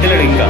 అంతలేడు ఇంకా.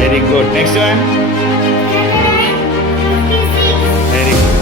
Very good. Next one. Very good.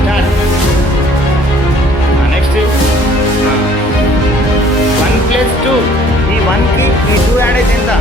Start. Next 1 + 2. ఈ 1కి ఈ 2 యాడ్ అయితే ఎంత?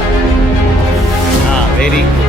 Very good.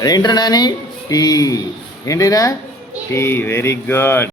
అదేంట్రా నాని? టీ. ఏంటిరా? T. Very good.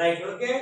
Right. Okay.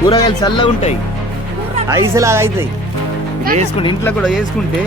కూరగాయలు చల్లగా ఉంటాయి, ఐస్లాగా అవుతాయి. వేసుకుంటే ఇంట్లో కూడా వేసుకుంటే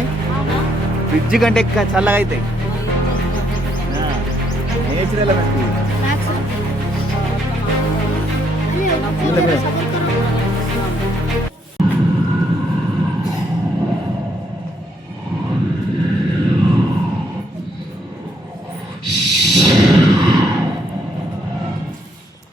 ఫ్రిడ్జ్ కంటే ఎక్కువ చల్లగా అవుతాయి. నేచురల్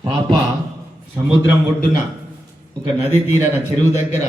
పాప సముద్రం ఒడ్డున ఒక నది తీరాన చెరువు దగ్గర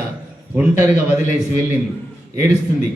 ఒంటరిగా వదిలేసి వెళ్ళింది. ఏడుస్తుంది.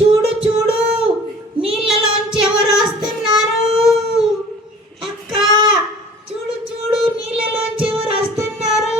చూడు చూడు, నీళ్ళలోంచి ఎవరు వస్తున్నారు? అక్క చూడు చూడు, నీళ్ళలోంచి ఎవరు వస్తున్నారు?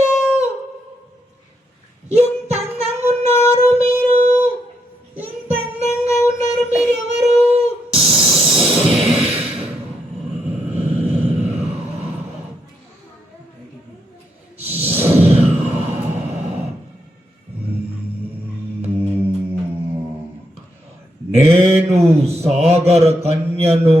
నేను సాగర కన్యను.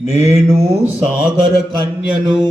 నేను సాగర కన్యను.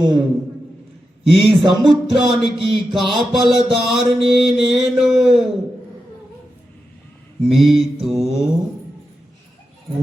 ఈ సముద్రానికి కాపలదారిని నేను. మీతో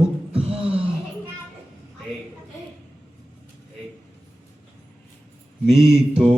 ఒక్క మీతో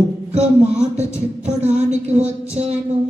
ఒక్క మాట చెప్పడానికి వచ్చాను.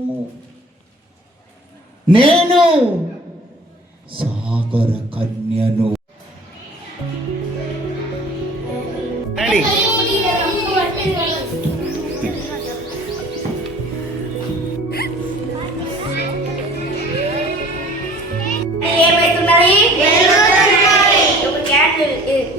నేను సాగర కన్యను. రండి. ఏమైతున్నది? ఒక క్యాండిల్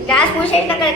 గ్యాస్ మూసేసి అక్కడ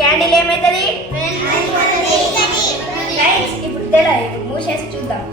క్యాండిల్ ఏమైతుంది? లైట్స్ ఇప్పుడు తెలియదు. ఇప్పుడు మూసేసి చూద్దాం.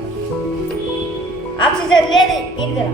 ఆక్సిజన్ లేదు ఇందులో.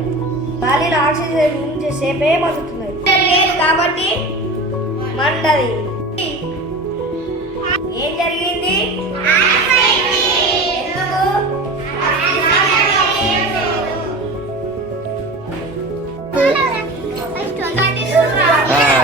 గాలిలో ఆక్సిజన్ ఉంచే సేపే బతుకుతున్నది. లేదు కాబట్టి మండది. ఏం జరిగింది? ఎందుకు?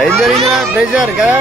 ఏం జరిగిందిరా? ప్రెషర్ కదా.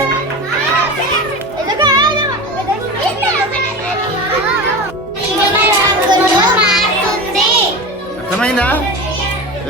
అర్థమైందా?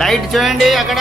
లైట్ చూడండి అక్కడ.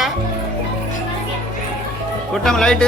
కుట్టం లైట్.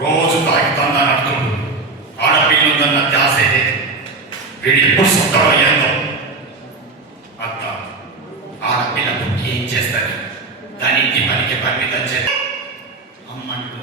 రోజు తాగుతుందా అర్థం ఆడపిల్లుందన్న ధ్యాసే లేదు. వీడు ఎప్పుడు సొంతం అయ్యేందో అత్త ఆడపిల్ల పుట్టి ఏం చేస్తారు? దాని ఇంటి పనికి పరిమితం చేస్తారు. అమ్మంటూ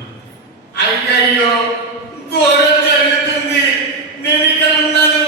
అయ్యయ్యో ఘోరం జరుగుతుంది, నేను ఇక్కడ ఉన్నాను.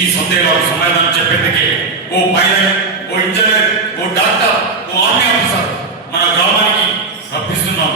ఈ సందేహాలు సమాధానం చెప్పేందుకే ఓ పైలట్, ఓ ఇంజనీర్, ఓ డాక్టర్, ఓ ఆర్మీ ఆఫీసర్ మన గ్రామానికి రప్పిస్తున్నాం.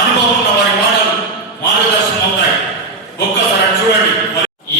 అనుభవం ఉన్న వారి మాటలు మార్గదర్శనం అవుతాయి. ఒక్కసారి చూడండి.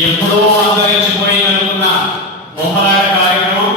ఎప్పుడో అంతరించిపోయిననుకున్న మొహలాట కార్యక్రమం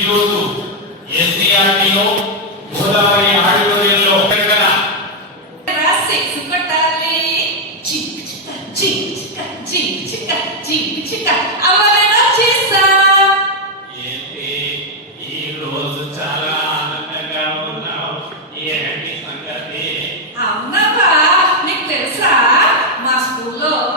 ఈరోజు ఎస్డిఆర్టీలో గోదావరి ఆడిటోరియంలో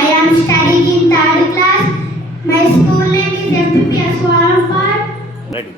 I am studying in third class. My school name is MPPS Swampart. Ready.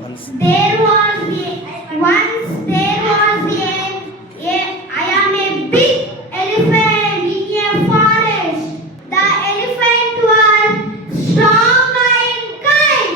Once there was I am a big elephant in a forest. The elephant was strong and kind.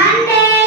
One day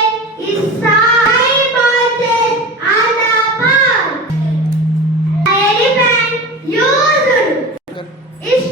he saw five horses on the path. The elephant used his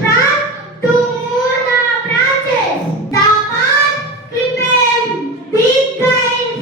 trunk to move the branches. The path became big and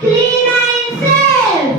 clean and safe.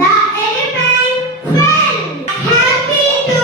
The elephant felt happy to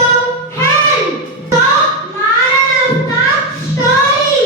help. So, moral of the story: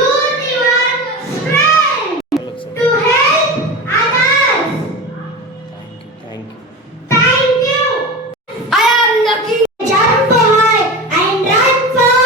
use your strength to help others. Thank you. Thank you. I am lucky. Jump high and run far.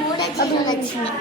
మూడే చిన్నలు వచ్చినాయి.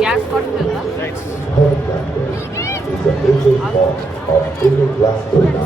Gas కొడుతుందా is a major form of glioblastoma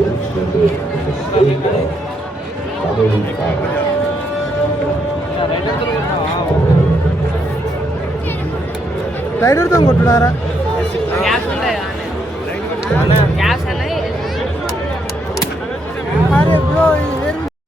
originated in the state of America. రైడర్తో కొట్టున్నారా? Gas ఉంటాయి gas అనేది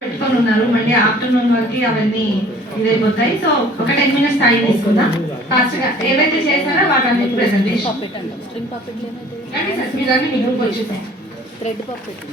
పెట్టుకొని ఉన్నారు. మళ్ళీ ఆఫ్టర్నూన్ వరకు అవన్నీ ఇదైపోతాయి. సో ఒక 10 minutes టైం తీసుకుందాం. ఫాస్ట్ గా ఏవైతే చేశారో వాటన్ని ప్రెజెంటేషన్ కానీ సార్ మీరు అన్ని మీ గ్రూప్ వచ్చేసాయి. థ్రెడ్ పప్పెట్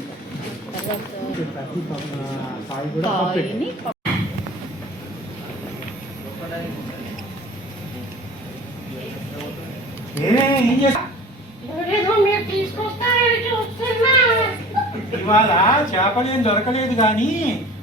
ఇవాళ చేపలు ఏం దొరకలేదు కానీ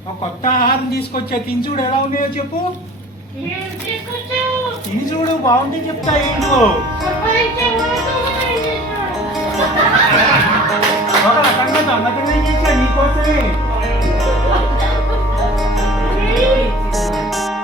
ఒక కొత్త ఆహారం తీసుకొచ్చా. తిని చూడు ఎలా ఉన్నాయో చెప్పు. తిని చూడు బాగుంటే చెప్తా. ఏంటో ఒక రకంగా దొంగతనం చేశా నీకోసమే.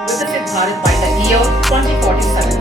Visit Bharat by the year 2047.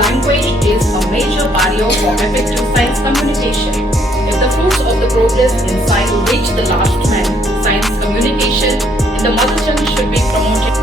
Language is a major barrier for effective science communication. If the fruits of the progress in science reach the last man, science communication in the mother tongue should be promoted.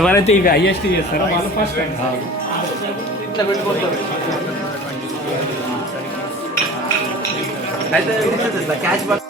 ఎవరైతే ఇవి highest చేస్తారో వాళ్ళు first catch box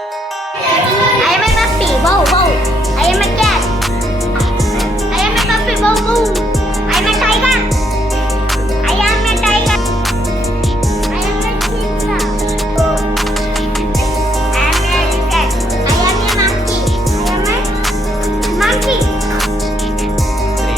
I am a puppy. Wow, wow. I am a cat. I am a puppy. Wow, wow. I am a tiger. I am a tiger. I am a cheetah. I am a elephant. I am a monkey. I am a monkey. Shri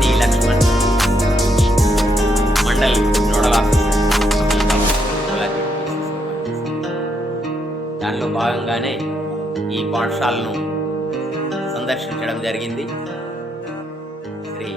D Lakshman mandal nodal officer. దానిలో భాగంగానే ఈ పాఠశాలను సందర్శించడం జరిగింది. శ్రీ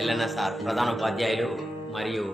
ఎల్ఎన్ఎస్ఆర్ ప్రధానోపాధ్యాయులు మరియు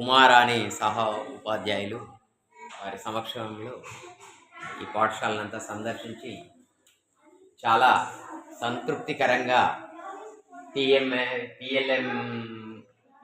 ఉమారాణి సహా ఉపాధ్యాయులు వారి సమక్షంలో ఈ పాఠశాలనంతా సందర్శించి చాలా సంతృప్తికరంగా పిఎల్ఎం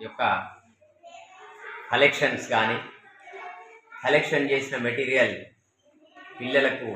యొక్క కలెక్షన్స్ కానీ కలెక్షన్ చేసిన మెటీరియల్ పిల్లలకు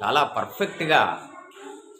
చాలా పర్ఫెక్ట్గా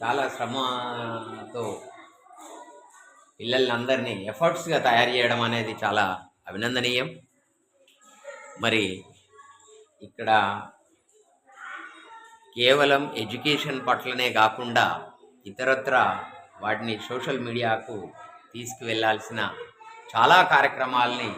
చాలా శ్రమతో పిల్లలందరినీ ఎఫర్ట్స్గా తయారు చేయడం అనేది చాలా అభినందనీయం. మరి ఇక్కడ కేవలం ఎడ్యుకేషన్ పట్లనే కాకుండా ఇతరత్ర వాటిని సోషల్ మీడియాకు తీసుకువెళ్ళాల్సిన చాలా కార్యక్రమాలని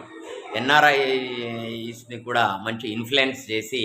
ఎన్ఆర్ఐస్ని కూడా మంచి ఇన్ఫ్లుయెన్స్ చేసి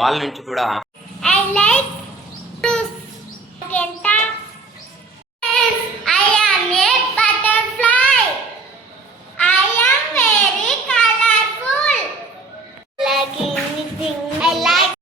వాళ్ళ నుంచి కూడా I like fruits. I am a butterfly. I am very colorful. Like anything. I like.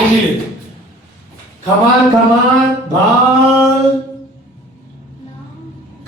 ఏమీ లేదు. Come on, ball.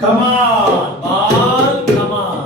Come on ball come on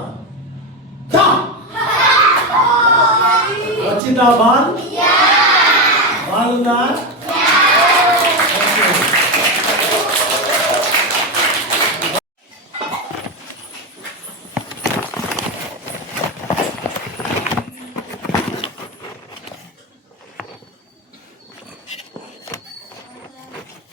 వచ్చిందా బాల్ బాల్ ఉందా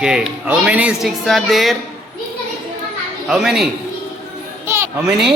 Okay. How many sticks are there? How many? How many?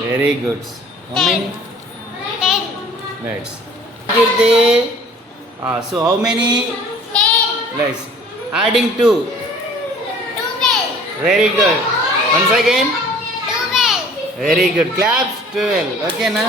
Very good. How many? Right. So how many? Right. Adding 2. Very good. Once again. Very good. Claps 12. Okay na?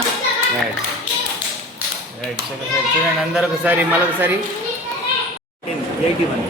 Right. Right. చూడండి అందరూ ఒకసారి మరొకసారి 81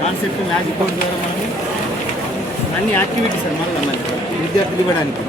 concept magic board ద్వారా మనం అన్ని activities మళ్ళీ విద్యార్థులు ఇవ్వడానికి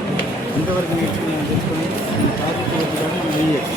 ఇంతవరకు నేర్చుకుని తెలుసుకొని ప్రాజెక్ట్ ద్వారా మనం వేయచ్చు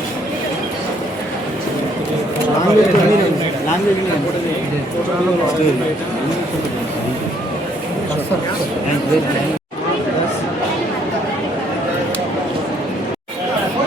లాంగ్వేజ్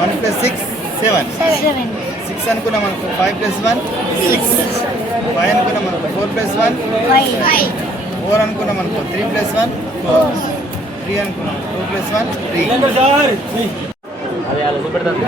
+1 + 6 7 6 అనుకున్నాం అనుకో 5 + 1 6 5 అనుకున్నాం అనుకో 4 + 1 5 4 అనుకున్నాం అనుకో 3 + 1 4 3 అనుకున్నాం 2 + 1 3 సార్ అది అలా చూపెడతాను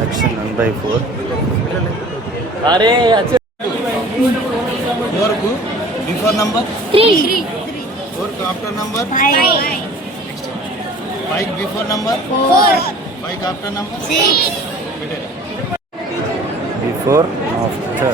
యాక్షన్ 1/4 అరే 4 కు బిఫోర్ నంబర్ 3 4 కు after number 5 5 before number 4 5 after number 6 before after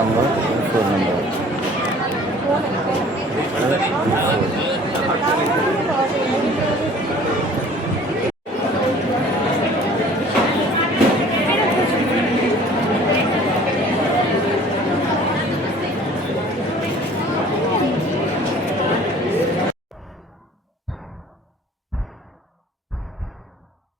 number before number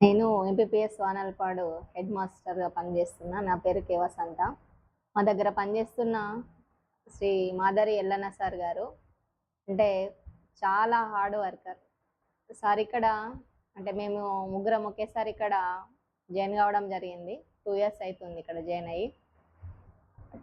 నేను ఎంపీపీఎస్ వానల్పాడు హెడ్ మాస్టర్గా పనిచేస్తున్నా. నా పేరు కే వసంత. మా దగ్గర పనిచేస్తున్న శ్రీ మాధరి ఎల్లన్న సార్ గారు అంటే చాలా హార్డ్ వర్కర్ సార్. ఇక్కడ అంటే మేము ముగ్గురం ఒకేసారి ఇక్కడ జాయిన్ కావడం జరిగింది. 2 years అవుతుంది ఇక్కడ జాయిన్ అయ్యి.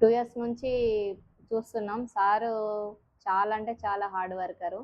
2 years నుంచి చూస్తున్నాం సారు చాలా అంటే చాలా హార్డ్ వర్కరు.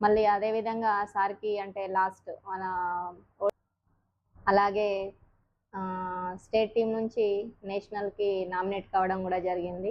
మళ్ళీ అదేవిధంగా సార్కి అంటే లాస్ట్ మన అలాగే స్టేట్ టీం నుంచి నేషనల్కి నామినేట్ కావడం కూడా జరిగింది.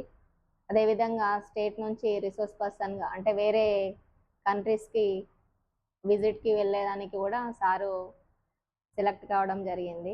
అదేవిధంగా స్టేట్ నుంచి రిసోర్స్ పర్సన్గా అంటే వేరే కంట్రీస్కి విజిట్కి వెళ్ళేదానికి కూడా సారు సెలెక్ట్ కావడం జరిగింది.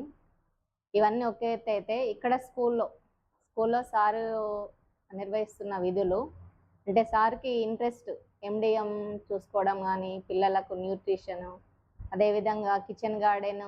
ఇవన్నీ ఒకే ఎత్తు అయితే ఇక్కడ స్కూల్లో సారు నిర్వహిస్తున్న విధులు అంటే సార్కి ఇంట్రెస్ట్ ఎండిఎం చూసుకోవడం కానీ పిల్లలకు న్యూట్రిషన్ అదేవిధంగా కిచెన్ గార్డెన్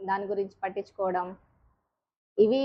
దాని గురించి పట్టించుకోవడం ఇవి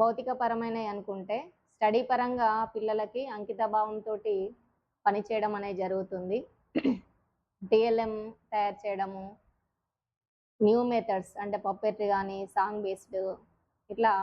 భౌతికపరమైనవి అనుకుంటే స్టడీ పరంగా పిల్లలకి అంకిత భావంతో పనిచేయడం అనేది జరుగుతుంది. టిఎల్ఎం తయారు చేయడము, న్యూ మెథడ్స్ అంటే పప్పెట్రీ కానీ సాంగ్ బేస్డ్ ఇట్లా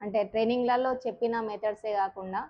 అంటే ట్రైనింగ్లలో చెప్పిన మెథడ్సే కాకుండా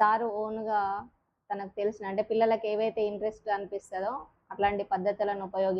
సారు ఓన్గా తనకు తెలిసిన అంటే పిల్లలకి ఏవైతే ఇంట్రెస్ట్ అనిపిస్తుందో అట్లాంటి పద్ధతులను ఉపయోగించి